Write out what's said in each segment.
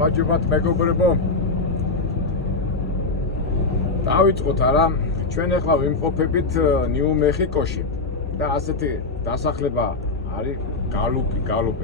გამარჯობათ მეგობრებო. დავიწყოთ არა, ჩვენ ახლა ვიმყოფებით ნიუ-მექსიკოში და ასეთი დასახლება არის გალუპ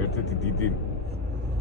ერთ-ერთი დიდი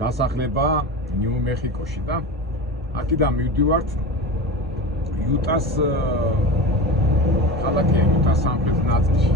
დასახლება ნიუ-მექსიკოში და აქედან მივდივართ იუტას ქალაქია იუტას სამხრეთ ნაწილში.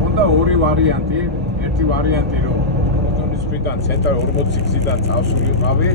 Honda ორი ვარიანტი, ერთი ვარიანტი რომ ოზონის მხრიდან ცენტრ 40 გზიდან წავსულიყავი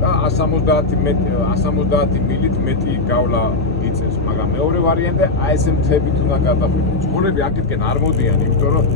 და 170 მილით მეტი გავლა იწევს, მაგრამ მეორე ვარიანტი აი ესე მთებით უნდა გადახვიდო. წყურები აქეთკენ არ მოდიან, იმიტომ რომ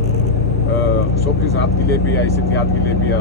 სოფლის ადგილებია, ისეთი ადგილებია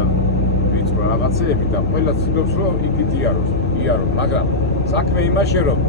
ვიწრო რაღაცეები და ყველა ცდილობს რომ იქით იაროს, მაგრამ საქმე იმაში რომ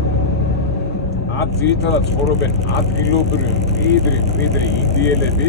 აქ ძირითადად ცხოვრობენ ადგილობრივი მკვიდრი ინდიელები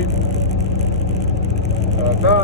და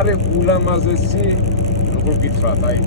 არის ულამაზესი, როგორ გითხრათ, აი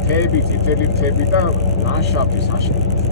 მთები, წითელი მთები და ლანდშაფტი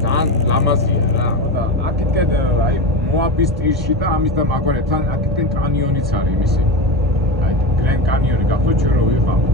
ძალიან ლამაზია რა და აქეთკენ აი მოაბის ტირში და ამის და მაგორეთან აქეთკენ კანიონიც არის იმისი. აი გრენ კანიონი გახსოვთ ჩვენ რომ ვიყავთ.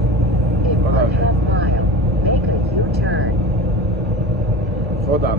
ხოდა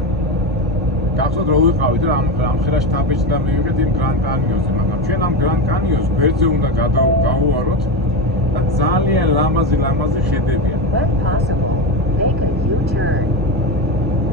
გახსოვთ რომ ვიყავით და ამ ხელა შტაბეჭდა მივიღეთ იმ გრან კანიონზე, მაგრამ ჩვენ ამ გრან კანიონს გვერდზე უნდა გავუვაროთ და ძალიან ლამაზი ხედებია.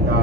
და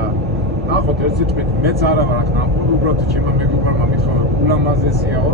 ნახოთ ერთ სიტყვით მეც არა ვარ აქ ნამყური, უბრალოდ ჩემმა მეგობრებმა მითხრა ულამაზესიაო.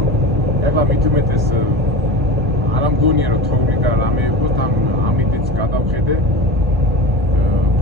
ეხლა მით უმეტეს არ ამგონია რომ თოვლი და რამე იყოს და ამინდიც გადავხედე.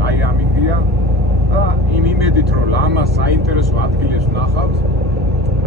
აი ამინდია და იმ იმედით რომ ლამაზ საინტერესო ადგილებს ვნახავთ,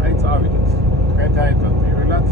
აი წავიდეთ თქვენთან ერთად პირველად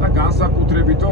და განსაკუთრებითო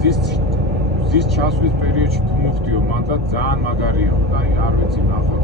ზის ჩასვლის პერიოდში თუ მოხდიო მანდ ძალიან მაგარია და აი არ ვიცი ნახოთ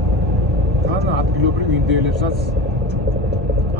თან ადგილობრივ ინდიელებსაც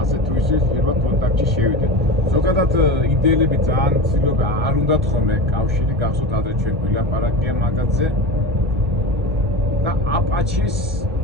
ასე თუ ისე შეიძლება კონტაქტში შევიდეთ. ზოგადად ინდიელები ძალიან ცდილობენ არ უნდათ ხოლმე კავშირი გახსოვთ ადრე ჩვენ ვილაპარაკია მაგაზე და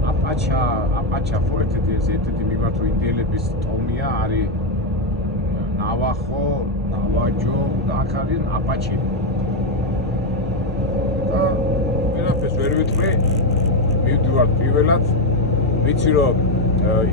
აპაჩა ხო ერთ-ერთი მიმართო ინდიელების ტომია არის ნავაჯო და აქ არის აპაჩი და ვერაფერს ვერ ვიტყვი მივდივარ პირველად ვიცი რომ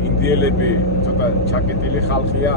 ინდიელები ცოტა ჩაკეტილი ხალხია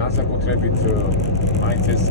განსაკუთრებით მაინც ეს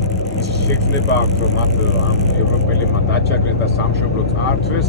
შეგრძნება აქვს რომ მათ ამ ევროპელებმა დაჩაგრეს და სამშობლო წაართვეს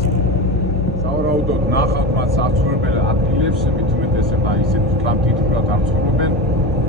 სავარაუდოდ ნახავთ მათ საცხოვრებელ ადგილებს, მით უმეტეს ისეთ თლამთითურად არ ცხოვრობენ,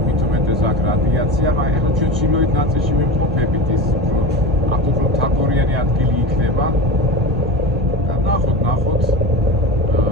მით უმეტეს აქ რადიაცია, მაგრამ ახლა ჩვენ ჩრდილოეთ ნაწილში ვიმყოფებით ის აქ უფრო თაქორიანი ადგილი იქნება და ნახოთ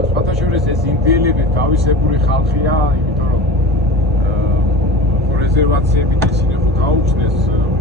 სხვათა შორის ეს ინდიელები თავისებური ხალხია, იმიტომ რომ რეზერვაციები ისინი ხო გაუჩნეს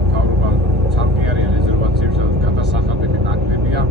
მთავრობა ცალკე არიან რეზერვაციები, სადაც გადასახადები ნაკლებია.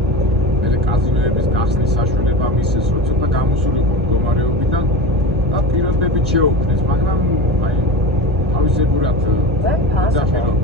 კაზინოების გახსნის საშუალება მისცეს, რომ ცოტა გამოსულიყო მდგომარეობიდან და პირობებით შეუქმნეს, მაგრამ აი თავისებურად ვიძახე რომ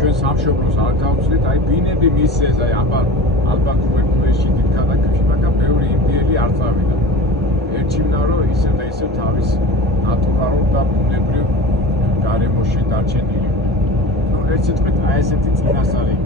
ჩვენ სამშობლოს არ გავცვლით, აი ბინები მისცეს, აი ალბათ ქვეში დიდ ქალაქებში, მაგრამ ბევრი ინდიელი არ წავიდა. ერჩივნა რომ ისე და ისე თავის ნატურალურ და ბუნებრივ გარემოში დარჩენილი. ნუ ერთ სიტყვით აი ესეთი წინასწარი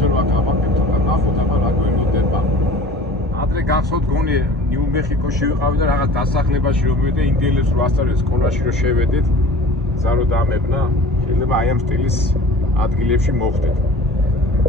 რა გავაკეთო და ნახოთ აბა რა გვენოდება. ადრე გახსოვთ გონი ნიუ-მექსიკოში ვიყავი და რაღაც დასახლებაში რომ მივიდე ინდიელებს რო ასწავლეთ სკოლაში რო შევედით, ზარო დამებნა, შეიძლება აი ამ სტილის ადგილებში მოხვდეთ.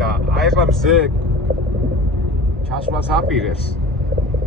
და აი ახლა მზე ჩასვლას აპირებს,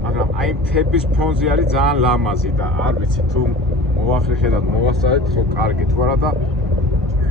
მაგრამ აი მთების ფონზე არის ძალიან ლამაზი და არ ვიცი თუ მოახერხებათ მოვასწარეთ ხო კარგი თუ არა და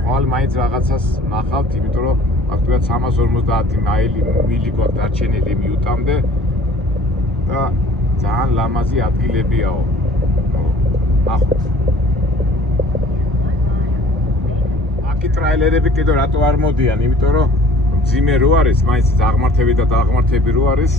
ხვალ მაინც რაღაცას ნახავთ, იმიტომ რომ ფაქტობრივად 350 მილი გვაქვს დარჩენილი მიუტამდე და ძალიან ლამაზი ადგილებიაო. ნახოთ. აქი ტრაილერები კიდევ რატო არ მოდიან, იმიტომ რომ მძიმე რო არის, მაინც დაღმართები რო არის,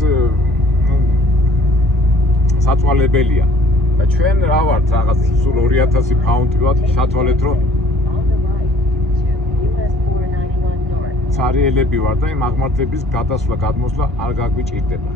საწვალებელია. და ჩვენ რა ვართ რაღაც სულ 2000 ფაუნდი ვართ, შათვალეთ რომ ცარიელები ვარ და იმ აღმართების გადასვლა, გადმოსვლა არ გაგვიჭირდება.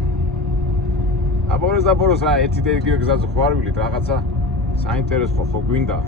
აბოროს რა ერთი და იგივე გზაზე ხო არ ვილით, რაღაცა საინტერესო ხო გვინდა.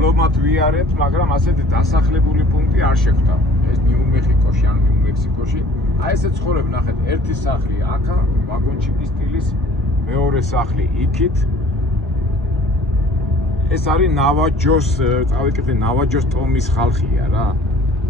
ვლომად ვიარეთ, მაგრამ ასეთი დასახლებული პუნქტი არ შეხვდა. ეს ნიუ-მეხიკოში ან ნიუ-მექსიკოში. აი ესე ცხოვრობ, ნახეთ, ერთი სახლი აქა, ვაგონჩიკის სტილის, მეორე სახლი იქით. ეს არის ნავაჯოს, წავიკითხე, ნავაჯოს ტომის ხალხია რა.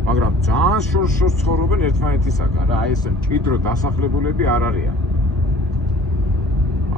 მაგრამ ძალიან შორს ცხოვრობენ ერთმანეთისაგან რა. აი ეს მჭიდრო დასახლებულები არ არიან.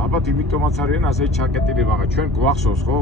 ალბათ იმიტომაც არიან ასე ჩაკეტილი, მაგრამ ჩვენ გვახსოვს ხო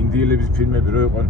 ინდიელების ფილმები რო იყო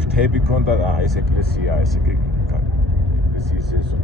ფრთები ქონდა და ეს ეკლესია, ეს ეკლესიის ესო.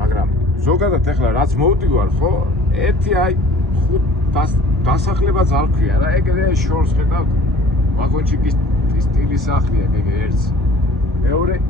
მაგრამ ზოგადად ეხლა რაც მოვდივარ ხო, ერთი აი დასახლებაც არ ქვია რა, ეგრე შორს ხედავთ ვაგონჩიკის სტილის სახლია ეგ ერთს. მეორე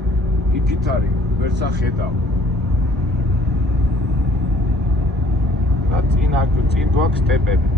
იქით არის, ვერც ახედავ. და წინ გვაქვს სტეპები.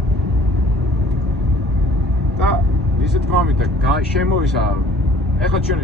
და ისე თქმა მინდა შემოვისა ეხლა ჩვენ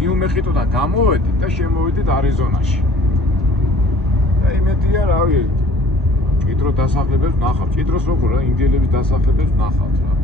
ნიუ-მეხიკოდან გამოვედით და შემოვედით არიზონაში. და იმედია რავი მჭიდრო დასახლებებს ნახავთ. მჭიდროს როგორ რა ინდიელების დასახლებებს ნახავთ რა.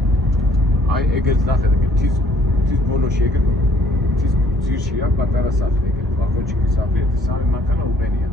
აი ეგეც ნახეთ მთის ბოლოში ეგ მთის ძირშია პატარა სახლი ეგ ვაგონჩიკის სახლი ერთი სამი მანქანა უყენია.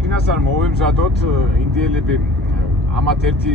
წინასწარ მოვემზადოთ ინდიელები ამათ ერთი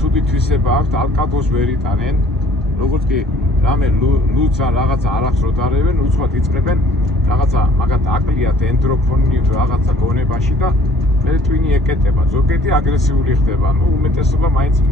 ცუდი თვისება აქვს ალკოგოლს ვერ იტანენ როგორც კი რამე ლუც ან რაღაცა არახს რო დარევენ უცბად იწყებენ რაღაცა მაგათ აკლიათ ენდროფონი რაღაცა გონებაში და მე ტვინი ეკეტება ზოგიერთი აგრესიული ხდება ნუ უმეტესობა მაინც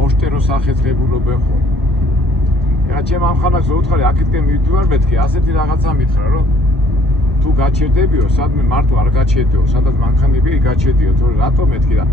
მოშტერო სახეცღებულობენ ხო ეხლა ჩემ ამხანაგს ვუთხარი აქეთკენ მივდივარ მეთქი ასეთი რაღაცა მითხრა რომ თუ გაჩერდებიო სადმე მარტო არ გაჩერდიო სადაც მანქანები გაჩერდიო თორე რატო მეთქი და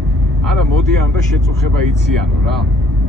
არა მოდიან და შეწუხება იციანო რა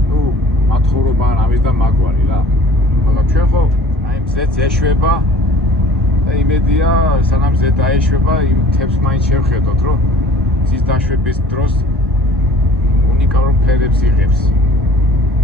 ნუ მათხოვრობა ამის და მაგვარი რა მაგრამ ჩვენ ხო აი მზეც ეშვება და იმედია სანამ მზე დაეშვება იმ თებს მაინც შევხედოთ რომ მზის დაშვების დროს უნიკალურ ფერებს იღებს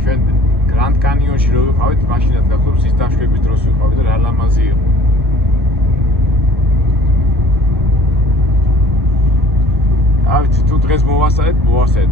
ჩვენ გრანდ კანიონში რო ვიყავით მაშინაც გახსოვს მზის დაშვების დროს ვიყავით და რა ლამაზი იყო ავით თუ დღეს მოვასწრეთ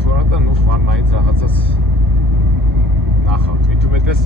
თუ არა და ნუ ხან მაინც რაღაცას ნახავთ მithumetes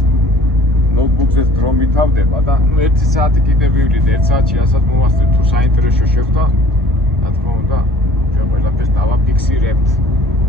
ნოუთბუქზე დრო მითავდება და ნუ 1 საათი კიდე ვივლით 1 საათში რასაც მოვასწრეთ თუ საინტერესო შეხვდა რა თქმა უნდა ჩვენ ყველაფერს დავაფიქსირებთ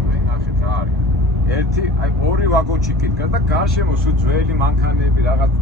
აი ნახეთ რა არის ერთი აი ორი ვაგონჩიკით და გარშემო სულ ძველი მანქანები რაღაც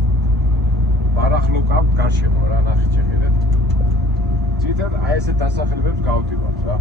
ბარახლო ყავთ გარშემო რა ნახეთ შეხედეთ ძირითადად აი ესეთ დასახლებებს გავდივართ რა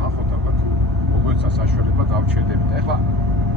ნახოთ აბა თუ როგორცა საშუალება გავჩერდებით. ეხლა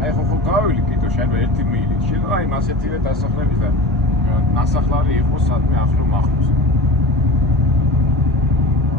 აი ხო გავილი კიდო შეიძლება 1 მილი. შეიძლება აი ასეთივე დასახლების და ნასახლარი იყოს სადმე ახლო მახლოს.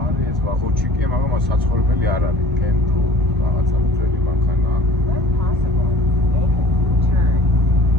არის ეს ვაგონჩიკი, მაგრამ საცხოვრებელი არ არის. კენ თუ რაღაცა ძველი მანქანა.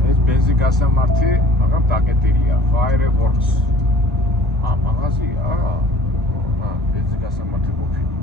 ეს ბენზინგასამართი, მაგრამ დაკეტილია. Fireworks. მაღაზია. ბენზინგასამართი ყოფილი.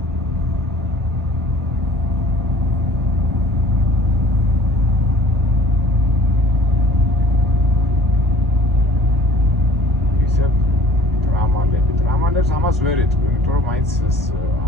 ამას ვერ ეტყვი, იმიტომ რომ მაინც ეს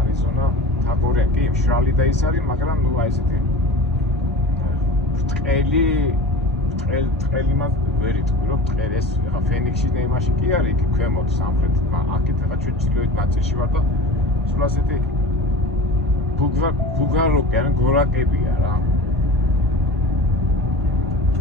არიზონა თაგორია კი მშრალი და ის არის, მაგრამ ნუ აი ესეთი ბრტყელი მას ვერ ეტყვი, რომ ბრტყელი ეს ხა ფენიქსში და იმაში კი არის, იქ ქვემოთ სამხრეთ, აქეთ ხა ჩვენ ჩრდილოეთ ნაწილში ვარ და სულ ასეთი ბუგაროკი ან გორაკებია რა.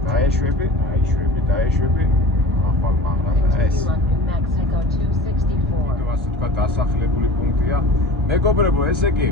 დაეშვები, ახალ მაგრამ ეს ასე თქვა დასახლებული პუნქტია. მეგობრებო, ესე კი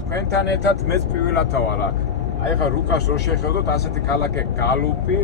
თქვენთან ერთად მეც პირველად ვარ აქ. აი ხა რუკას რო შეხედოთ ასეთი ქალაქი გალუპი,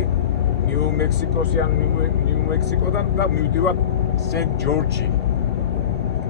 ნიუ-მექსიკოსი ან ნიუ-მექსიკოდან და მივდივარ სენტ-ჯორჯი.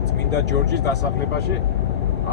წმინდა ჯორჯის დასახლებაში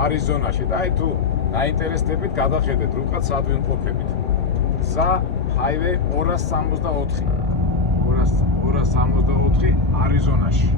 არიზონაში და აი თუ დაინტერესდებით, გადახედეთ რუკას სად ვიმყოფებით. გზა ჰაივეი 264 არიზონაში.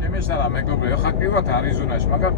შემეშალა მეგობრებო, ხა კიდევ არიზონაში, მაგრამ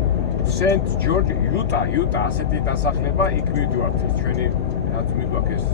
სენტ-ჯორჯი, იუტა ასეთი დასახლება იქ მივდივართ. ჩვენი რაც მიგვაქვს ეს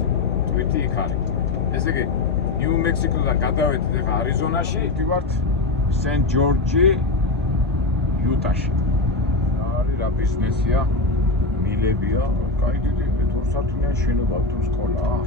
ტვიტი იქ არის. ესე იგი, ნიუ-მექსიკოდან გადავედით ახლა არიზონაში, მივდივართ სენტ-ჯორჯი იუტაში. არის რა ბიზნესია, მილებია, კაი დიდი მეთორსართულიანი შენობა თუ სკოლაა.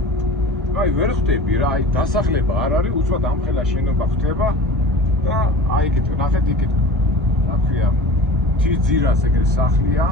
აი ვერ ხვდები რა, აი დასახლება არ არის, უცბად ამხელა შენობა ხდება და აი იქით ნახეთ იქით რა ქვია, თის ძირას ეგრე სახლია,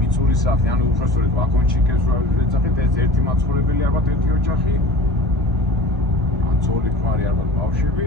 მიწური სახლი, ანუ უბრალოდ ვაგონჩიკებს ვეძახით, ეს ერთი მაცხოვრებელი ალბათ ერთი ოჯახი. ან ძოლი ქმარი ალბათ ბავშვები.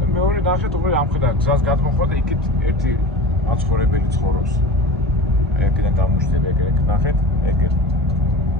და მეორე ნახეთ უკვე ამხედა გზას გადმოხდა და იქით ერთი მაცხოვრებელი ცხოვრობს. აი აქედან დამუშტები ეგრე ნახეთ, ეგრე.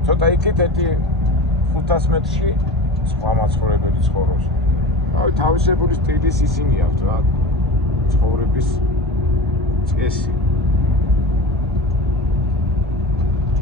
ცოტა იქით ერთი 500 მეტრში სხვა მაცხოვრებელი ცხოვრობს. აი თავისებური სტილის ისინი აქვთ რა, ცხოვრების წესი.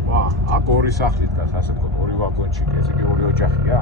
ვა, აქ ორი სახლი დგას, ასე ვთქვათ, ორი ვაგონჩიკი, ესე იგი ორი ოჯახია.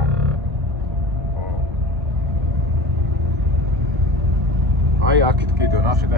აი აქეთ კიდე ნახეთ.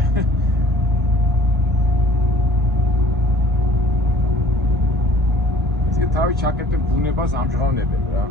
ესე თავი ჩაკეტებ ბუნებას ამჟღავნებენ რა.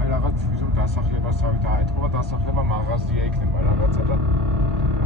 აი რაღაც ვიზო დასახლებას თავი დაეთქვა, დასახლება მაღაზია იქნება რაღაცა და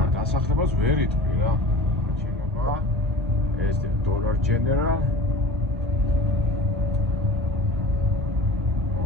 ამ დასახლებას ვერ იტყვი რა. შენობა ეს Dollar General.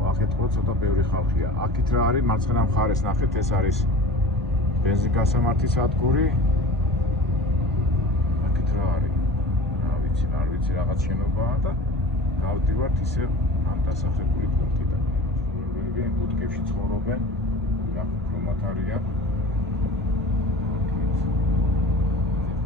აქეთ ხო ცოტა ბევრი ხალხია. აქეთ რა არის მარცხენა მხარეს ნახეთ, ეს არის ბენზინგასამართი სადგური. აქეთ რა არის? არ ვიცი რაღაც შენობაა და გავდივართ ისე ამ დასახლებული პუნქტიდან. ვინმე ბუდკებში ცხოვრობენ, აქ უფრო მათარია.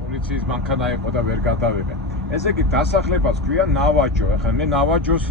პოლიციის მანქანა იყო და ვერ გადავიღე. ესე იგი დასახლებას ქვია ნავაჯო. ახლა მე ნავაჯოს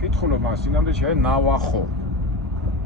კითხულობ, მაგრამ სინამდვილე შეიძლება ნავახო.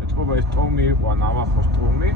ეთქობა ეს ტომი იყო, ნავახოს ტომი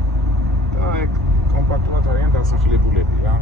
და ეგ კომპაქტურად არიან დასახლებულები რა.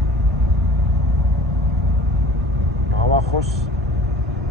ნავახოს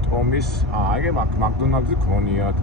ტომის, აი მაკდონალდსი ქონიათ.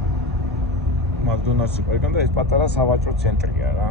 მაკდონალდსი ყურგან და ეს პატარა სავაჭრო ცენტრია რა.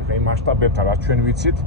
ეხლა იმ მასშტაბებთან რაც ჩვენ ვიცით,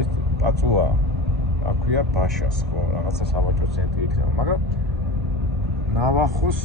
ეს პაწუა აქვია ბაშას ხო, რაღაცა სავაჭრო ცენტრი იქნება, მაგრამ ნავახოს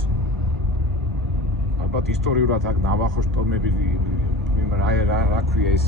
ალბათ ისტორიულად აქ ნავახოს ტომები რა ქვია ეს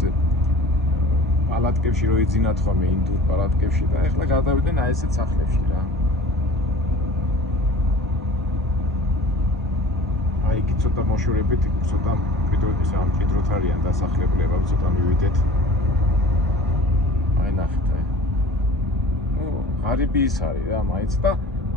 პალატკებში რო იძინათ ხოლმე ინდურ პალატკებში და ეხლა გადავიდნენ აი ესეთ სახლებში რა. აი იქ ცოტა მოშორებით, ცოტა მჭიდროდ არიან დასახლებულება, ცოტა მივიდეთ. აი ნახეთ აი. ღარიბი ის არის რა, მაინც და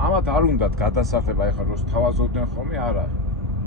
ამათ არ უნდათ გადასახლება, ეხლა როს თავაზობდნენ ხოლმე, არა.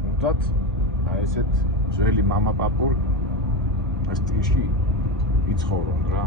უნდათ აი ესეთ ძველი მამაპაპურ სტილში იცხოვრონ რა.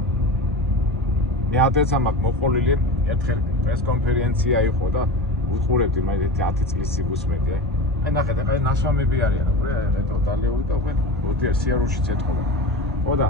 მე ადრეცა მაქვს მოყოლილი, ერთხელ პრესკონფერენცია იყო და ვუყურებდი მაგ 10 წლის სიგუსმედი. აი ნახეთ, აი ნასვამები არიან, უყურე, აი ტოტალიური და უკვე მოდი სიარულშიც ეთქობა. ხო და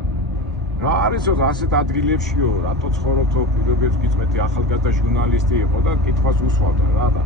რა არისო ასეთ ადგილებშიო, რატო ცხოვრობთო, პირობებს გიწმეთი ახალგაზრდა ჟურნალისტი იყო და კითხვას უსვავდა რა და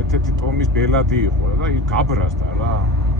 ერთ-ერთი ტომის ბელადი იყო რა და გაბრაზდა რა.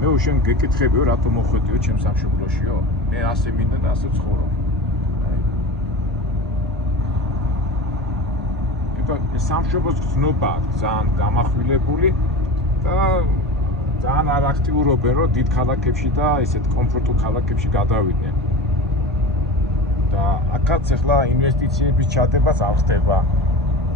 მე უშენ გეკითხებიო, რატო მოხვედიო ჩემს სამშობლოშიო? მე ასე მინდა და ასე ცხოვრობ. ეს სამშობლოს გზნობა ძალიან გამახვილებული და ძალიან არ აქტიურობენ, რომ დიდ ქალაქებში და ესეთ კომფორტულ ქალაქებში გადავიდნენ. და აქაც ახლა ინვესტიციების ჩადებაც არ ხდება.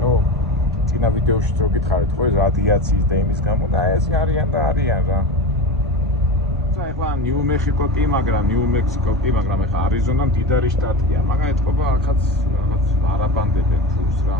ნუ წინა ვიდეოში რო გითხარით ხო, რადიაციის და იმის გამო და ესე არიან და არიან რა. ახლა ნიუ-მექსიკო კი, მაგრამ ნიუ-მექსიკო კი, მაგრამ ახლა არიზონა მდიდარი შტატია, მაგრამ ეთქობა აქაც რაღაც არაბანდებენ ფულს რა.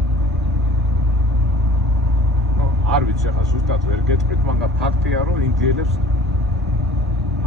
არ ვიცი ახლა ზუსტად ვერ გეტყვით, მაგრამ ფაქტია რომ ინდიელებს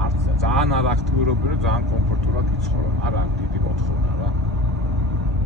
არც ძალიან არ აქტიურობენ, ძალიან კომფორტულად იცხოვრონ. არა დიდი მოთხოვნა რა.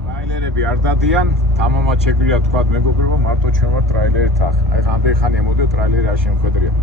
ტრაილერები არ დადიან, თამამად შეგვიძლია თქვა მეგობრებო, მარტო ჩვენ ვარ ტრაილერით ახ. აი ამდენი ხანი ემოდე ტრაილერი არ შემხედრია.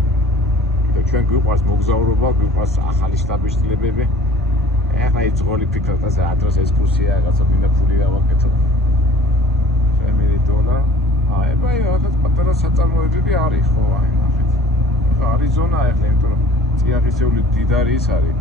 და ჩვენ გვიყვარს მოგზაურობა, გვიყვარს ახალი შტაბ-შტილებები. ახლა იძღოლი ფიქრობ და სადროს ექსკურსია, რაღაცა მინდა ფული დავაკეთო. $1 აი რაღაც პატარა საწარმოებები არის ხო, აი ნახეთ. ახლა არიზონა ახლა იმიტომ რომ წიაღისეული დიდარი ის არის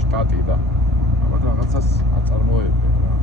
შტატი და ალბათ რაღაცას აწარმოებენ რა.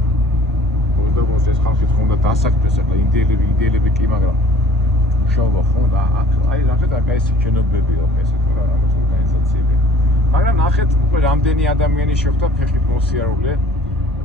მოვიდოს ეს ხალხი თქონდა დასაქმეს ახლა ინდიელები კი, მაგრამ მუშაობა ხო და აი ნახეთ აქ ეს შენობები აქვს, ესე თუ რა რაღაც ორგანიზაციები. მაგრამ ნახეთ, რამდენი ადამიანი შეხვდა ფეხით მოსიარულე.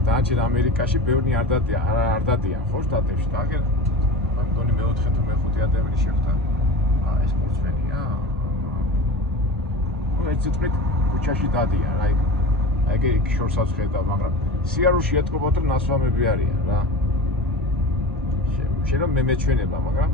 დანარჩენ ამერიკაში ბევრი არ დადიან, ხო, შტატებში და აგერ მგონი მეოთხე თუ მეხუთე ადამიანი შეხვდა. ეს სპორტსმენია. ეს წვით ქუჩაში დადიან, აი ეგ შორსაც ხედავ, მაგრამ სიარულში ეთყობოთ რომ ნასვამები არიან რა. შეიძლება მე მეჩვენება, მაგრამ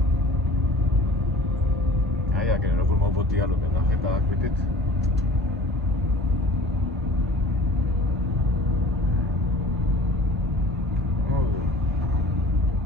აი აგერ როგორ მომბოდიალობენ, ნახე დააკვირდით.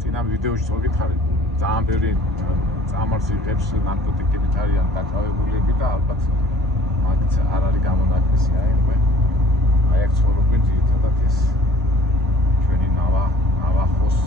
წინა ვიდეოში წოგითხარით, ძალიან ბევრი წამარს იღებს ნარკოტიკებით არიან დაკავებულები და ალბათ მაგც არ არის გამონაკლისი, აი აქ ცხოვრობენ ძირითადად ეს ჩვენი ნავახოს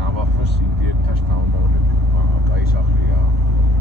ნავახოს ინდიელთა შთამომავლები. კაი სახლია,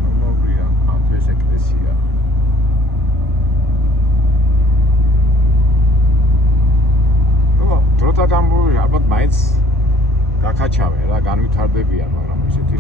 ნორმალურია, აქ ეს ეკლესია. დროთა განმავლობაში ალბათ მაინც გაკაჩავენ რა, განვითარდებიან, მაგრამ ისეთი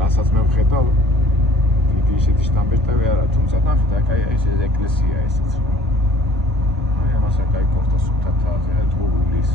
რასაც მე ვხედავ დიდი ისეთი სტანდარტები არა, თუმცა ნახეთ, აქ ეს ეკლესია ესეც. აი ამას აქ აი კორტა სუფთათაზე, ტყუილის.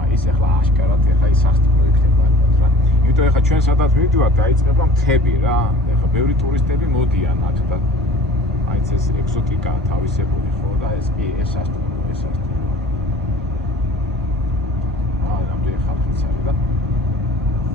აი ეს ახლა აშკარად ახლა ის სასტიკო იქნება ალბათ რა. იმიტომ ახლა ჩვენ სადაც მივდივართ, დაიწყება მთები რა. ახლა ბევრი ტურისტები მოდიან აქ და აი ეს ეგზოტიკაა თავისებული ხო და ეს კი ეს სასტიკო, ეს სასტიკო.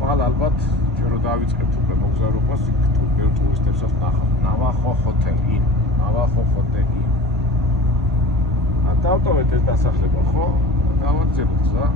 ხვალ ალბათ ჩვენ რო დავიწყებთ უკვე მოგზაურობას, ბევრ ტურისტებსაც ნახავთ. ნავახო ჰოტელი. დავტოვეთ ეს დასახლება, ხო? დავაგზავნოთ გზა.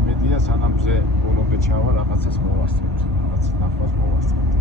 იმედია სანამ მზე ბოლომდე ჩავა რაღაცას მოვასწრებთ, რაღაც ნახვას მოვასწრებთ.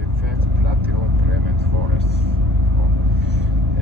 Defense Platinum Brement Forest.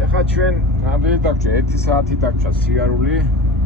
ეხლა ჩვენ რამდენი დაგჭა? 1 საათი დაგჭა სიარული.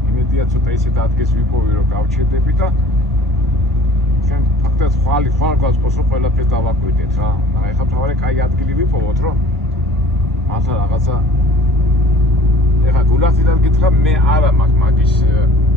იმედია ცოტა ისეთ ადგილს ვიპოვი რომ გავჩერდები და ჩვენ ფაქტობრივად ხვალ გვაწყობს რომ ყველაფერს დავაკვირდეთ რა. მაგრამ ეხლა თავარი კაი ადგილი ვიპოვოთ რომ მართლა რაღაცა ეხლა გულახდილად გითხრა მე არა მაქვს მაგის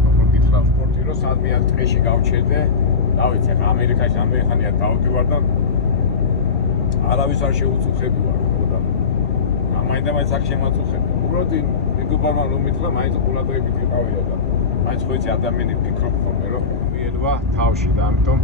როგორ გითხრა სპორტი რომ სადმე აქ ტყეში გავჩერდე. რა ვიცი ეხლა ამერიკაში ამერიკანია დავდივარ და არავის არ შეუწუხები ვარ ხო და მაინდა-მაინც აქ შემაწუხები. უბრალოდ მეგობარმა რომ მითხრა მაინც ყურადღებით იყავია და მაინც ხო იცი ადამიანი ფიქრობ ხოლმე რომ მიელვა თავში და ამიტომ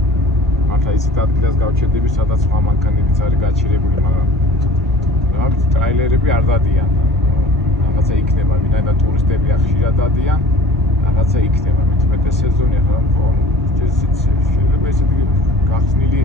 მართლა ისეთ ადგილას გავჩერდები სადაც სხვა მანქანებიც არის გაჩერებული, მაგრამ რა ვიცი ტრაილერები არ დადიან. რაღაცა იქნება, ვინაიდან ტურისტები ხშირად დადიან, რაღაცა იქნება. მithumetes სეზონი ახლა შეიძლება ისეთი გახსნილი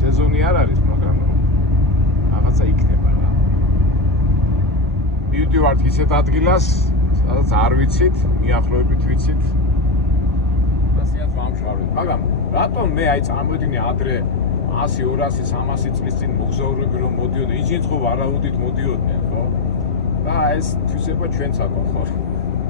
სეზონი არ არის, მაგრამ რაღაცა იქნება რა. მივდივართ ისეთ ადგილას, სადაც არ ვიცით, მიახლოებით ვიცით. ასეაც ვამშავეთ. მაგრამ რატომ მე აი წამოვიდგინე ადრე 100, 200, 300 წლის წინ მოგზაურები რომ მოდიოდნენ, ისინიც ხო ვარაუდით მოდიოდნენ, ხო? და ეს თვისება ჩვენც აქვს, ხო?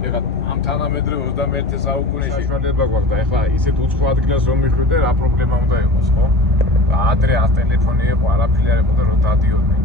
ეხლა ამ თანამედროვე 21 საუკუნეში საშუალება გვაქვს და ეხლა ისეთ უცხო ადგილას რომ მიხვიდე, რა პრობლემა უნდა იყოს, ხო? და ადრე ტელეფონი იყო, არაფერი არ იყო და რომ დადიოდნენ.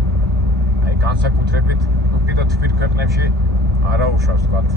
აი განსაკუთრებით კიდე თბილ ქვეყნებში არაუშავს თქვათ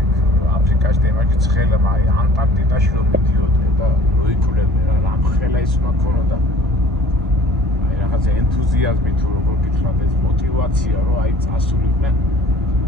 აფრიკაში და იმაში ცხელა, აი ანტარქტიდაში რომ მიდიოდნენ და როიქულებდნენ რა რამხელა ის მაქონოდა. აი რაღაცა ენთუზიაზმი თუ როგორ გითხრათ ეს мотиваცია რომ აი წასულიყვნენ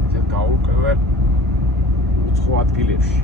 ესე გაურკვეველ უცხო ადგილებში.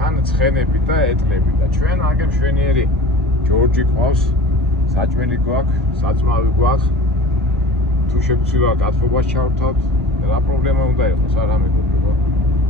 თან ცხენები და ეტლები და ჩვენ აგერ მშვენიერი ჯორჯი ყავს, საჭმელი გვაქვს, საწმავი გვაქვს. თუ შეგვცვლა გათხოვებას ჩავთავთ, რა პრობლემა უნდა იყოს არა მეგობრებო.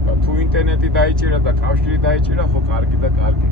და თუ ინტერნეტი დაიჭირა და კავშირი დაიჭირა, ხო კარგი და კარგი.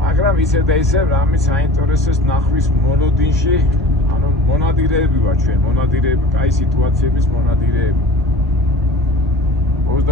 მაგრამ ისე და ისე რამის საინტერესოს ნახვის მოლოდინში, ანუ მონადირეები ვარ ჩვენ, მონადირეები, კაი სიტუაციების მონადირეები.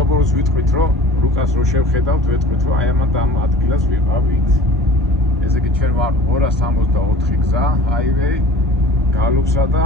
ბოლოს ვიტყვით რომ რუკას რო შევხედავთ, ვეტყვით რომ აი ამ ადგილას ვიყავით. ესე იგი ჩვენ ვარ 264 გზა, ჰაივეი, გალუქსა და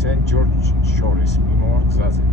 სენ ჯორჯ შორის მიმოვარ გზაზე.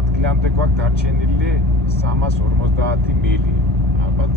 ადგილამდე გვაქვს დარჩენილი 350 მილი. ალბათ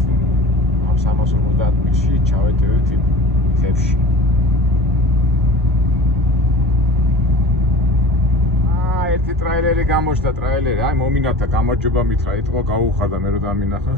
ამ 350 მილში ჩავეტევით იმ თებში. ერთი ტრაილერი გამოჩნდა, ტრაილერი, აი მომინათა გამარჯობა მითხრა, იტყვა გაუხარდა მე რომ დამინახა.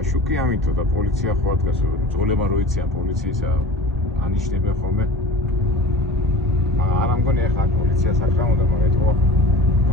შუქი ამითო და პოლიცია ხო ადგას ძღოლება რო იციან პოლიციისა ანიშნებენ ხოლმე არ ამგონი ახლა პოლიცია საკრამოდა მაგრამ ეთქო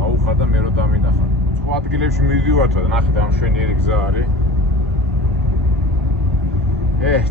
გაუხადა მე რო დამინახა სხვა ადგილებში მივიდივართ და ნახეთ ამ შვენიერი გზა არის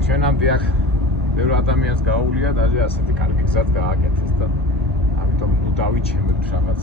ჩვენამდე აქ ბევრ ადამიანს გაუვლია და ასეთი კარგი გზაც გააკეთეს და ამიტომ ნუ დავიჩემებთ რაღაც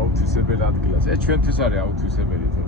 აუთვისებელი ადგილას. ჩვენთვის არის აუთვისებელი თო.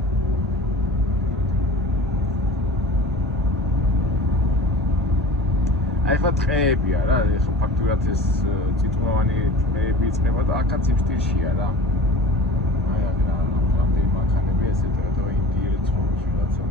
აი ხა ტყეებია რა, ხა ფაქტურად ეს წიწვოვანი ტყეები იწყება და აქაც იმ სტილშია რა. აი აქ რა რამდენი მანქანები ესეთ და ინდიელი ცხოვრობს რაღაცა.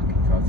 აქითაც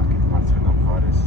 აქით მარცხენა მხარეს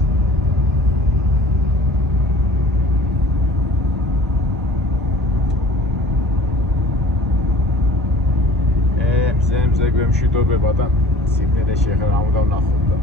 ზემზე მშვიდობება და სიგნალეში ახლა რა უნდა ვნახოთ და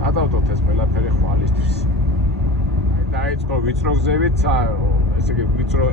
გადავდოთ ეს ყველაფერი ხვალისთვის. აი დაიწყო ვიწრო გზებით, ესე იგი ვიწრო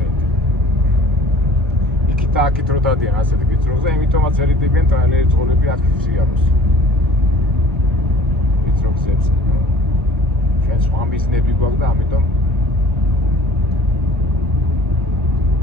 იქით აქით რო დადიან ასეთი ვიწრო გზა, იმიტომაც ერიდებიან ტრაილერი წყოლები აქ სიაროს. ვიწრო გზებზე. ჩვენ სხვა მიზნები გვაქვს და ამიტომ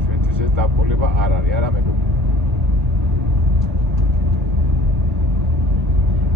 ჩვენთვის ეს დაყოლება არ არის, არა მეგობრებო.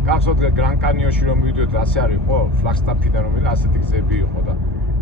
გახსოვთ გრან კანიონში რომ მივიდოდეთ ასე არის ხო ფლაგსტაფიდან რომ ასეთი გზები იყო და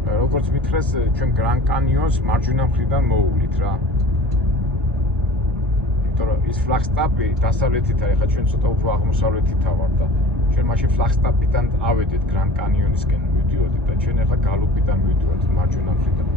როგორც მითხრეს ჩვენ გრან კანიონს მარჯვენა მხრიდან მოუვლით რა იმიტომ რომ ის ფლაგსტაფი დასავლეთით არის ხა ჩვენ ცოტა უფრო აღმოსავლეთით ვართ და ჩვენ მაშინ ფლაგსტაფიდან ავედით გრან კანიონისკენ მივიდიოდით და ჩვენ ახლა გალუპიდან მივიდივართ მარჯვენა მხრიდან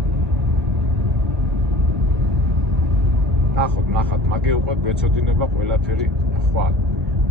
ნახოთ მაგე უკვე გვეცოდინება ყველაფერი ხვალ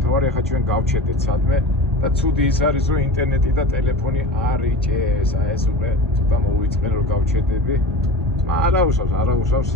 თავარი ახლა ჩვენ გავჩერდეთ სადმე და ცუდი ის არის რომ ინტერნეტი და ტელეფონი არ იჭერს აი ეს უკვე ცოტა მოვიწყენ რომ გავჩერდები არა უსავს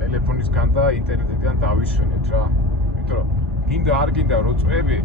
ტელეფონისგან და ინტერნეტიდან დავისვენეთ რა იმიტომ რომ გინდა არ გინდა რო წვევი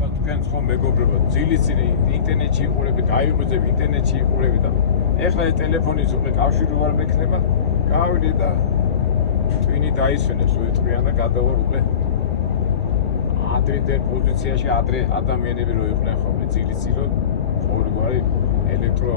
და თქვენ ხო მეგობრებო ძილის წინ ინტერნეტში იყურები გაიღვიძებ ინტერნეტში იყურები და ეხლა ეს ტელეფონის უკვე კავშირი ვარ მექნება გავიდე და ტვინი დაისვენებს უიტყვიან და გადავარ უკვე ადრე პოზიციაში ადრე ადამიანები რო იყვნენ ხოლმე ძილიცი რომ ყოველგვარი ელექტრო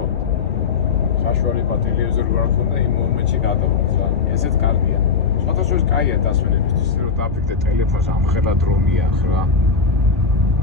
საშუალება ტელევიზორი რა ქონდა იმ მომენტში გადავართ რა ესეც კარგია სხვადასხვა კაია დასვენებისთვის რომ დაფიქრდე ტელეფონს ამხელა დრომია რა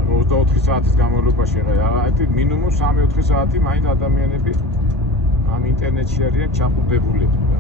24 საათის განმავლობაში რა მინიმუმ 3-4 საათი მაინც ადამიანები ამ ინტერნეტში არიან ჩაყურებულები რა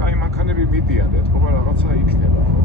აი მანქანები მიდიან და ეთქობა რაღაცა იქნება ხო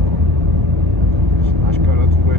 აშკარად უკვე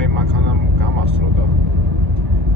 აი მანქანა გამასწრო და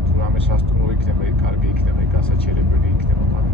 თუ რამე სასტუმრო იქნება კარგი იქნება გასაჩერებელი იქნება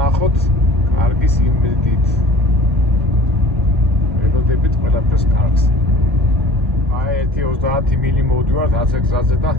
ნახოთ კარგი სიმბედით ელოდებით ყველაფერს კარგს აი 30 მილი მოვდივართ 10 გზაზე და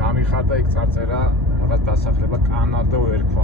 გამიხარდა იქ წარწერა რაღაც დასახლება კანადო ერქვა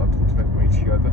15 მეჩია და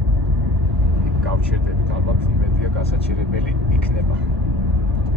იქ გავჩერდებით ალბათ იმედია გასაჩერებელი იქნება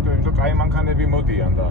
იმიტომ კაი მანქანები მოდიან და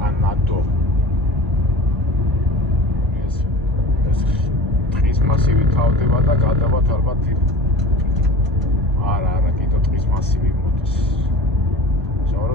კანადო ეს ტყის მასივი თავდება და გადავათ ალბათ არა კიდო ტყის მასივი მოდის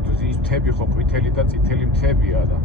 საერთოდ ის მთები ხო ყვითელი და წითელი მთებია და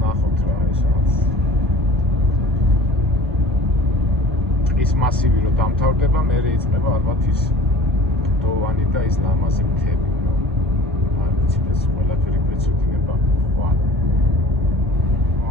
ნახოთ რა ესაც ტყის მასივი რო დამთავრდება მე იწყება ალბათ ის დოვანი და ის ლამაზი მთები არ ვიცი ეს ყველაფერი გვეცოდინება ხვალ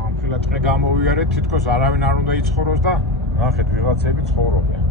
ამხელა ტყე გამოვიარეთ თითქოს არავინ არ უნდა იცხოვროს და ნახეთ ვიღაცები ცხოვრობენ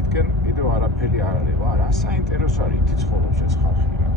იქითკენ კიდევ არაფერი არ არის რა საინტერესო არის ითი ცხოვრობს ეს ხალხი რა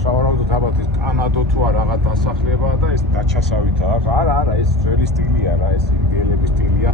სავარაუდოდ ალბათ ეს კანადო თუ არა დასახლებაა და ეს დაჩასავითაა არა ეს ძველი სტილია რა ეს ინდიელების სტილია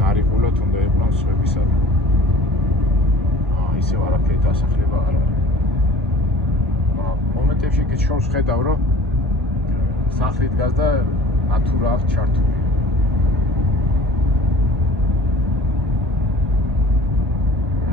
გარიყულად უნდა ეყოს სხვებისა ისევ არაფერი დასახლება არ არის მომენტებში კი შორს ხედავ რომ სახლი დგას და ნატურა აქვს ჩართული.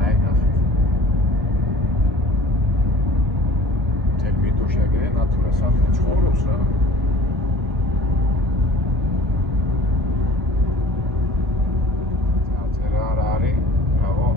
აი გახეთ. თელ მიტოში აგერე ნატურა სახლი ცხოვრობს რა. წერა არ არის, რავო.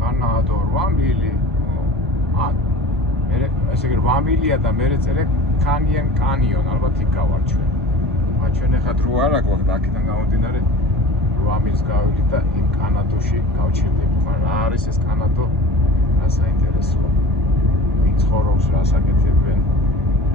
კანადო 8 მილი. ესე იგი 8 მილია და მე წერე კანიონ, ალბათ იქ გავარჩვენ. ჩვენ ახლა დრო არ აქვს, აქედან გამომდინარე 8 მილს გავიდით და იმ კანადოში გავჩერდები. მაგრამ რა არის ეს კანადო? რა საინტერესოა. ვინ ცხოვრობს, რას აკეთებენ,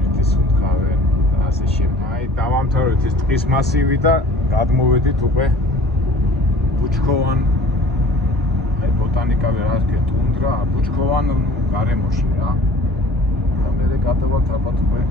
ერთი სუნთქავენ და ასე შემდეგ. აი დავამთავრეთ ეს ტყის მასივი და გადმოვედით უკვე ბუჩქოვან აი ბოტანიკავი რა ქვია, ტუნდრა, ბუჩქოვან გარემოში რა. და მე გადავალთ ალბათ უკვე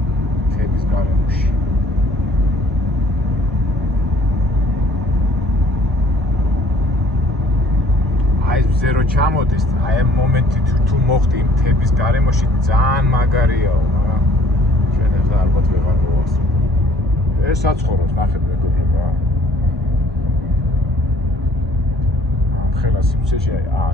მთების გარემოში. აი ეს ზერო ჩამოდის, აი ამ მომენტით თუ მოხდი მთების გარემოში ძალიან მაგარიაო, მაგრამ ჩვენ ახლა ალბათ ვეღარ მოვასწრო. ეს საცხოვროს ნახეთ მეგობრებო. ხელა სიმწეში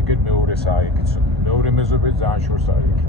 იგივე მეორეს აიგიც. მეორე მეზობელი ძალიან შორს არის.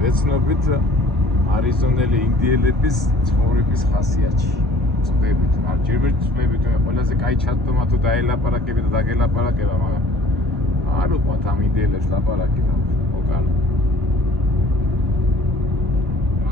ვეცნობით არიზონელი ინდიელების ცხოვრების ხასიათი. წვებით, ჯერჯერობით წვებით, ყველაზე კაი ჩატომა თუ დაელაპარაკები და დაგელაპარაკება, მაგრამ არ უყვათ ამ ინდიელებს ლაპარაკი და მოკალო.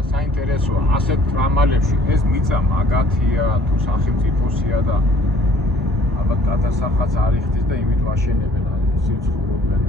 საინტერესოა, ასეთ ტრამალებში ეს მიწა მაგათია თუ სახელმწიფოსია და ალბათ გადასახადს არ იხდის და იმით აშენებენ, ისე ცხოვრობენ.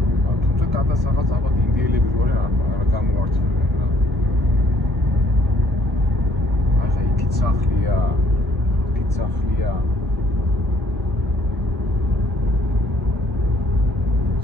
თუმცა გადასახადს ალბათ ინდიელები როარ არ გამოართვენ რა. ახლა იქით სახლია.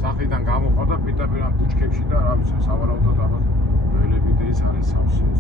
სახლიდან გამოვხდა პირდაპირ ამ ბუჩქებში და რა ვიცი, სავარაუდოდ ალბათ ველები და ის არის სავსეც.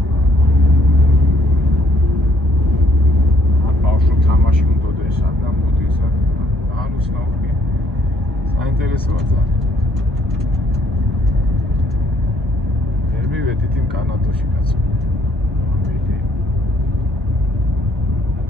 ბავშვ თამაში უნდა და სადამ მოდის ან უცნაურია. საინტერესოა ძალიან. მივედით იმ კანადოში კაცო. ამილი.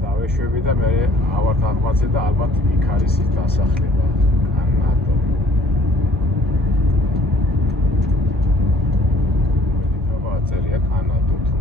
დავეშვები და მე ავართ აღმაცე და ალბათ იქ არის ის დასახლება. კანადო. წერია კანადო თუ.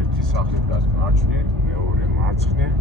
ერთი სახლი დგას მარჯვნივ, მეორე მარცხნივ.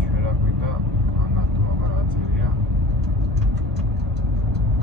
ჩვენ რა გვინდა კანადო, აბა რა წერია?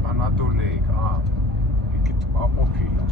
კანადო ლეიკ, იქით ტბა ყოფილა.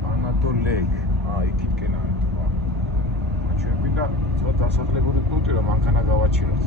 კანადო ლეიკ, იქითკენ არის ტბა. ჩვენ გვინდა ცოტა დასახლებული პუნქტი, რომ მანქანა გავაჩინოთ.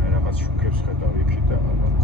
აი რაღაც შუქებს ხედავ იქით და ალბათ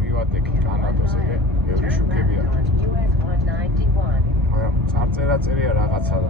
მივატეკით კანადოს ეგ ბევრი შუქები აქვს. მაგრამ წარწერა რაღაცა და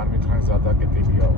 არ მითხრან ზადაკეტებიაო.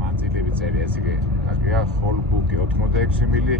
მანძილები წერია ეს იგი. აგია ჰოლბუკი 86 მილი,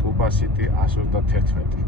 ტუბა სიტი 131.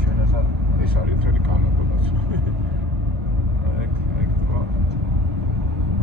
ჩვენ ახლა ეს არის მთელი კანადაც.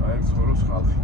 აი ცხოვრობს ხალხი.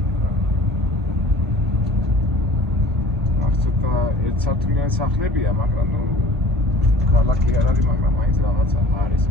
ერთსართულიანი სახლებია, მაგრამ ქალაქი არ არის, მაგრამ მაინც რაღაცა არის.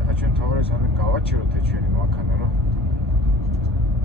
ახლა ჩვენ თავრეს ამენ გავაჩეროთ ჩვენი მანქანა, რომ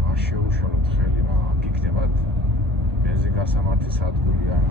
არ შეუშალოთ ხელი, მაგრამ გიქნებათ ბენზინ გასამართის ადგილი ან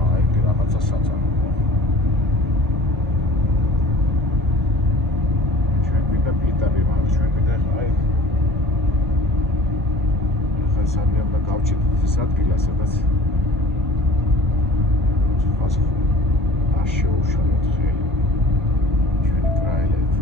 აი რაღაცა საწარმო. ჩვენ გვინდა პიტაბი, მაგრამ ჩვენ გვინდა აი ახლა სამი უნდა გავჩერდეთ ეს ადგილი, სადაც არ შეუშალოთ ხელი ჩვენი ტრაილერით.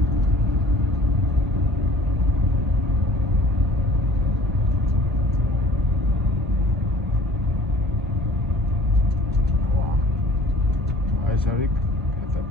აი ეს არის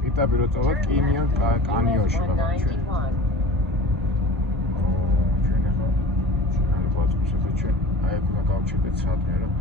პიტაბი რო წავა კანიონში, მაგრამ ჩვენ ჩვენ აი უნდა გავჩერდეთ სადღე რომ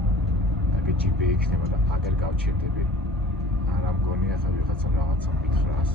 აგე ჯიპი იქნება და აგერ გავჩერდები. არ ამგონია ხა ვიღაცამ რაღაცა მითხრას.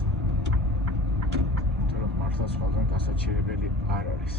იმიტომ რომ მართლა ეხლა სხვაგან გასაჩერებელი არ არის.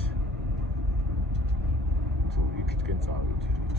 თუ იქითკენ წავიდით.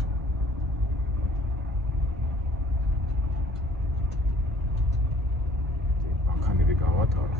მანქანები გავატარო.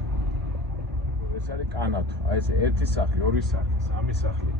ეს არის კანათო. აი ეს ერთი სახლი, ორი სახლი, სამი სახლი.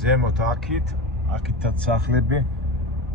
ზემოთ აქითაც სახლები.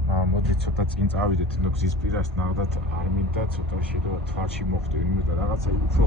მოდი ცოტა წინ წავიდეთ, ნუ გზის პირას ნახდათ არ მინდა ცოტა შეიძლება თვალში მოხვდე, ვინმე და რაღაცა უფრო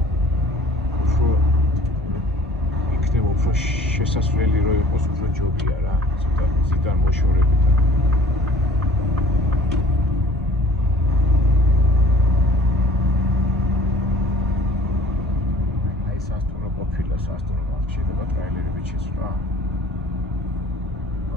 იქნება უფრო შესასვლელი რო იყოს, უფრო ჯობია რა, ცოტა ზიდან მოშორებით და აი სასტუმრო ყოფილა, სასტუმრო შეიძლება ტრაილერებით შესვლა.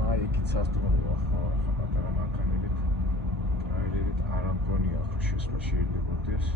აი იქით სასტუმროა ხო, პატარა მანქანებით ტრაილერით არ მგონია ხო შესვლა შეიძლებაოდეს.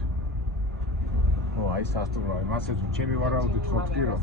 აი სასტუმრო, მასეც ჩემი ვარაუდით ხო თქვირო.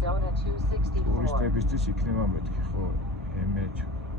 ტურისტებისთვის იქნება მეთქი ხო, ემეჯ,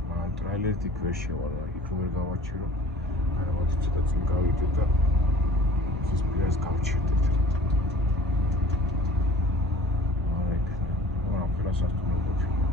მან ტრაილერით იქ ვერ შევარა, იქ ვერ გავაჩირო. არა, მოდი ცოტა წინ გავიდეთ და ის პირას გავჩერდეთ. არა იქნება, რა ყველა სასტუმრო ყოფილა.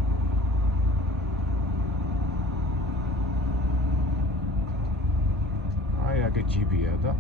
აი აგე ჯიბია და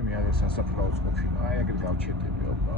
მე აგე სასაფლაოც ყოფილა. აი აგერ გავჩერდები, ოპა.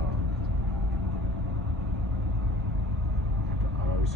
არავის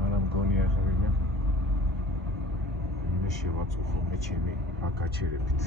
არ მგონია ხო ვინმე. მე შევაწუხო მე ჩემი აკაჩერებით.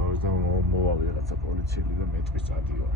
ბავშვი მოვავი რაღაცა პოლიციელი და მეტყვის წადიო.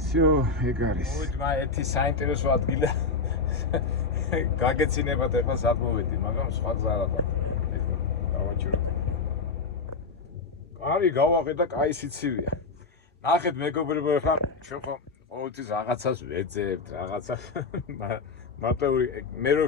всё, ეგ არის. მოდი ერთი საინტერესო ადგილი გაგეცინებათ ახლა სად მოვედი, მაგრამ სხვა გზა არ აქვს. ეხლა დავაჩეროთ. კარი გავაღე და კაი სიცივია. ნახეთ მეგობრებო, ახლა ჩვენ ხო ყოველთვის რაღაცას ვეძებთ, რაღაცა მარტივი მე რო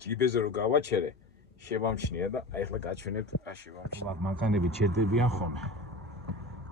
ჯიბეზე რო გავაჩერე, შევამჩნია და აი ახლა გაჩვენებთ რა შევამჩნია. მანქანები ჩერდებიან ხოლმე.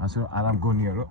ასე რომ არ ამგონია რომ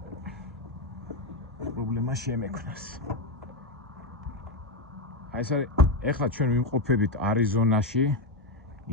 პრობლემა შემექმნას. აი ეს არის ეხლა ჩვენ ვიმყოფებით არიზონაში,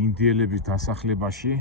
ინდიელების დასახლებაში.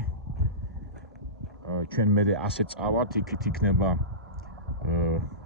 ჩვენ მე ასე წავართ, იქით იქნება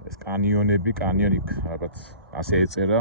ეს კანიონები, კანიონი ალბათ ასე ეწერა.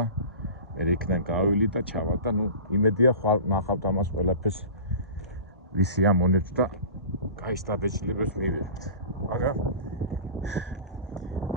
მე იქიდან გავივილი და ჩავარ და ნუ იმედია ხვალ ნახავთ ამას ყველაფერს ვისი ამონებთ და კაი სტაბეჭდილებას მივიღებთ. მაგრამ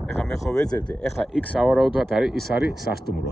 ეხლა მე ხო ვეძებდი, ეხლა იქ სავარაუდოდ არის ის არის სასტუმრო.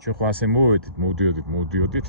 ჩვენ ხო ასე მოვდიოდით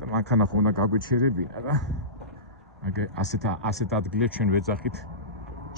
და მანქანა ხო უნდა გაგვიჩერებინა და აგე ასეთ ადგილებს ჩვენ ვეძახით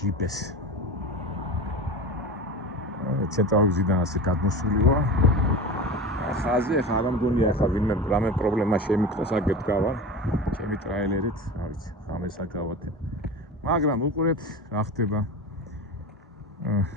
ჯიპეს. ცენტრალური გზიდან ასე გადმოსული ვარ. ხაზი ახლა არ მგონია ახლა ვინმე რამე პრობლემა შემიქნას აგეთ გავარ ჩემი ტრაილერით, რა ვიცი, ხამესა გავათებ. მაგრამ უყურეთ რა ხდება.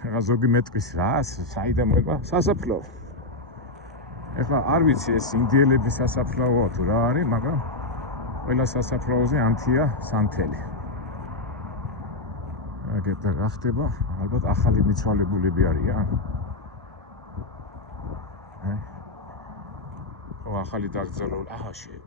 ახლა ზოგი მეტყვის რა, საიდან მოება სასაფლაო. ეხლა არ ვიცი ეს ინდიელების სასაფლაოა თუ რა არის, მაგრამ ყველა სასაფლაოზე ანთია სანთელი. აგეთ რა ხდება, ალბათ ახალი მიცვალებულები არიან. ახალი დაკრძალული,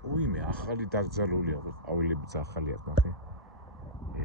უიმე ახალი დაკრძალულია, ყვავილებიც ახალია, ნახე.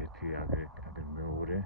ერთი აგე მეორე.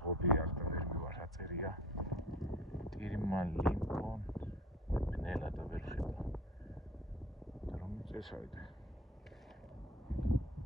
ხობი აქ და ვერ მივარ რა წერია. ტირმა ლინკონ ნელა და ვერ ხედა. რომ წესავიდა.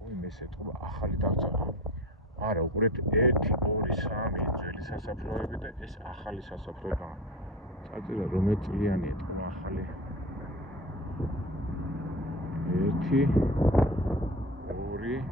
უიმე სიტყვა ახალი დაკრძალული. არა, უყურეთ 1 2 3 ძველი სასაფლაოები და ეს ახალი სასაფლაოა. წაწერა რომელი წლიანია თქო ახალი. 1 2 3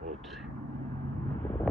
4.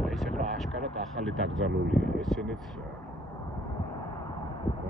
ეს ახლა აშკარად ახალი დაკრძალულია. ესენიც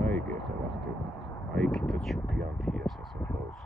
აიგე ახლა ხდება. აი კიდეც შუქიანთია სასაფლაოზე.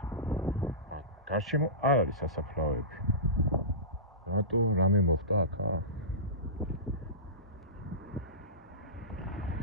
გარშემო არ არის სასაფლაოები. რატო რამე მოხდა აქ?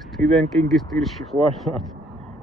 სტივენ კინგის სტილში ხوار.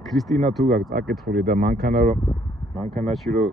ქრისტინა თუ გაქვს აკითხული და მანქანაში რომ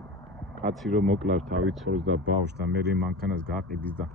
კაცი რომ მოკლავს თავით ცოლს და ბავშვს და მე მანქანას გაყიდის და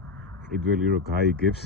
ყიდველი რომ გაიგებს.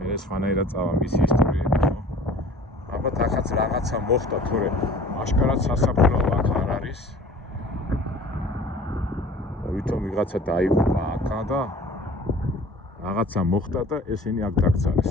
მე სხვანაირად წავა მისი ისტორიები, ხო? ალბათ ახაც რაღაცა მოხდა, თორე აშკარად სასაფლაო აქ არ არის. ვითომ ვიღაცა დაიღუპა აქა და რაღაცა მოხდა და ესენი აქ დაკრძალეს.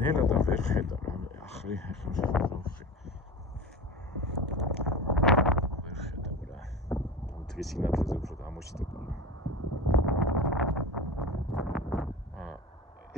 ნელა და ვერ ხედა რა ახრი დღის სინათლეზე უფრო გამოჩნდება.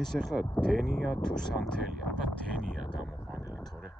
ეს ახლა დენია თუ სანთელია? აბა დენია გამოყვანილი თორე.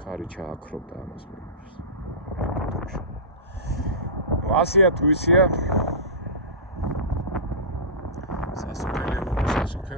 ხარი ჩააქრობდა ამას მეგობრებს. ასია თუ ისია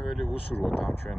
სასופველი უსურვოთ ამ ჩვენ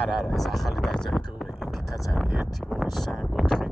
არა ეს ახალი დაგზა იქითაც არის 1 2 3 4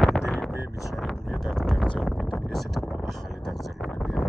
რამდენიმე მიცვალებულია დაგზავნები და ესეთ ახალი დაგზავნებია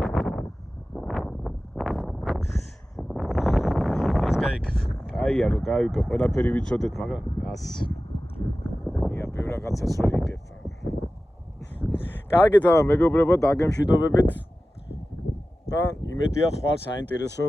ეს კაია რომ გავიგო ყველაფერი ვიცოდეთ მაგრამ ას ია ბევრ რაღაცას რო იგებ კარგით არა მეგობრებო დაგემშვიდობებით და იმედია ხვალ საინტერესო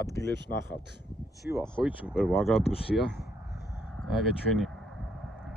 ადგილებს ნახავთ. ცივა ხოიც სუპერ ვაგრატუსია. აგე ჩვენი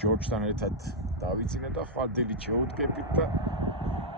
ჯორჯთან ერთად დავიძინე და ხვალ დილით შევუდგებით და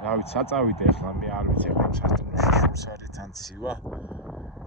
რა ვიცი საწავიდე ახლა მე არ ვიცი ახლა სასტუმროში შურს არის თან ცივა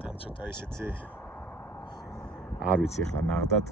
თან ცოტა ისეთი არ ვიცი ახლა ნახდათ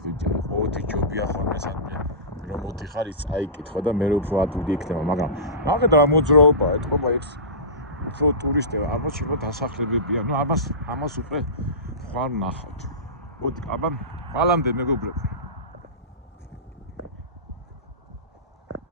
ყოველთვის ჯობია ხოლმე სადმე რომ მოდიხარ ის წაიკითხვა და მე უფრო ადვილი იქნება მაგრამ მაგათ რა მოძრაობა ეთყობა ეს ხო ტურისტები ამოჩება დასახლებებია ნუ ამას უკვე ხვალ ნახავთ მოდი აბა ხვალამდე მეგობრებო